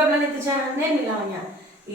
కమలనిత్య channel. నేను మీ లావణ్య.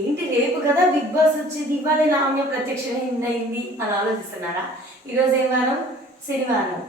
ఏంటి రేపు కదా బిగ్ బాస్ వచ్చేది, ఇవాళ లావణ్య ప్రత్యక్షమైంది అని ఆలోచిస్తున్నారా? ఈరోజు ఏం వారం? శనివారం.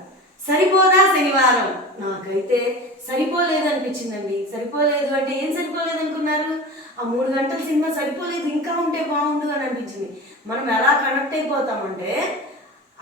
సరిపోదా శనివారం? నాకైతే సరిపోలేదు అనిపించిందండి. సరిపోలేదు అంటే ఏం సరిపోలేదు అనుకున్నారు? ఆ 3 గంటల సినిమా సరిపోలేదు, ఇంకా ఉంటే బాగుండు అని అనిపించింది. మనం ఎలా కనెక్ట్ అయిపోతామంటే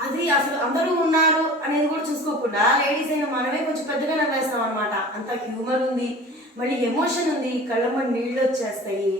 అది అసలు అందరూ ఉన్నారు అనేది కూడా చూసుకోకుండా లేడీస్ అయినా మనమే కొంచెం పెద్దగా నవ్వేస్తాం అనమాట. అంత హ్యూమర్ ఉంది, మళ్ళీ ఎమోషన్ ఉంది, కళ్ళమ్మ నీళ్ళు వచ్చేస్తాయి,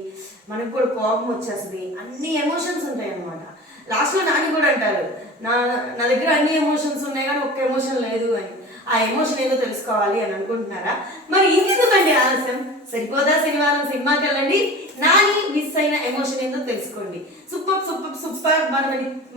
మనకు కూడా కోపం వచ్చేస్తుంది, అన్ని ఎమోషన్స్ ఉంటాయి అనమాట. లాస్ట్లో నాని కూడా అంటారు, నా నా దగ్గర అన్ని ఎమోషన్స్ ఉన్నాయి కానీ ఒక్క ఎమోషన్ లేదు అని. ఆ ఎమోషన్ ఏదో తెలుసుకోవాలి అని అనుకుంటున్నారా? మరి ఇంకెందుకండి ఆలస్యం? సరిపోదా శనివారం సినిమాకి వెళ్ళండి, నాని మిస్ అయిన ఎమోషన్ ఏందో తెలుసుకోండి. Super super super.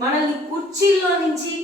మనల్ని కుర్చీల్లో నుంచి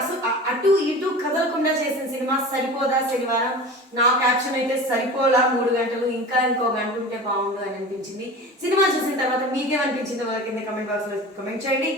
అసలు అటు ఇటు కదలకుండా చేసిన సినిమా సరిపోదా శనివారం. నా క్యాప్షన్ అయితే సరిపోలా 3 గంటలు, ఇంకా ఇంకో గంట ఉంటే బాగుండు అని అనిపించింది. సినిమా చూసిన తర్వాత మీకేమనిపించిందో కింద కమెంట్ బాక్స్లో కమెంట్ చేయండి.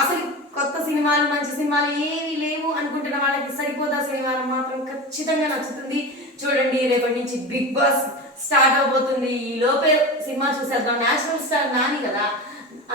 అసలు కొత్త సినిమాలు, మంచి సినిమాలు ఏమీ లేవు అనుకుంటున్న వాళ్ళకి సరిపోదా శనివారం మాత్రం ఖచ్చితంగా నచ్చుతుంది. చూడండి, రేపటి నుంచి బిగ్ బాస్ స్టార్ట్ అవబోతుంది. ఈ లోపే సినిమా చూసేద్దాం, నేషనల్ స్టార్ నాని కదా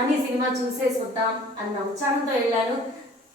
అని సినిమా చూసేసి వద్దాం అన్న ఉత్సాహంతో వెళ్ళాను.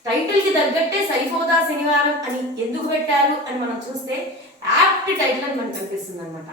టైటిల్కి తగ్గట్టే సరిపోదా శనివారం అని ఎందుకు పెట్టారు అని మనం చూస్తే యాప్ట్ టైటిల్ అని మనకు కనిపిస్తుంది అనమాట.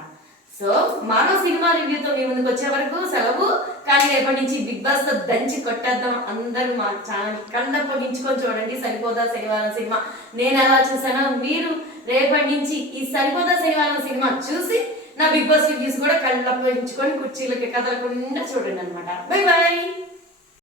సో మరో సినిమా రివ్యూతో మీ ముందుకు వచ్చే వరకు సెలవు. కానీ రేపటి నుంచి బిగ్ బాస్ తో దంచి కొట్టేద్దాం. అందరూ మా ఛానల్ కళ్ళ పొగించుకొని చూడండి సరిపోదా శనివారం సినిమా. నేను ఎలా చూసానో మీరు రేపటి నుంచి ఈ సరిపోదా శనివారం సినిమా చూసి నా బిగ్ బాస్ రివ్యూస్ కూడా కళ్ళ పొగించుకొని కుర్చీలకి కదలకుండా చూడండి అనమాట. Bye bye.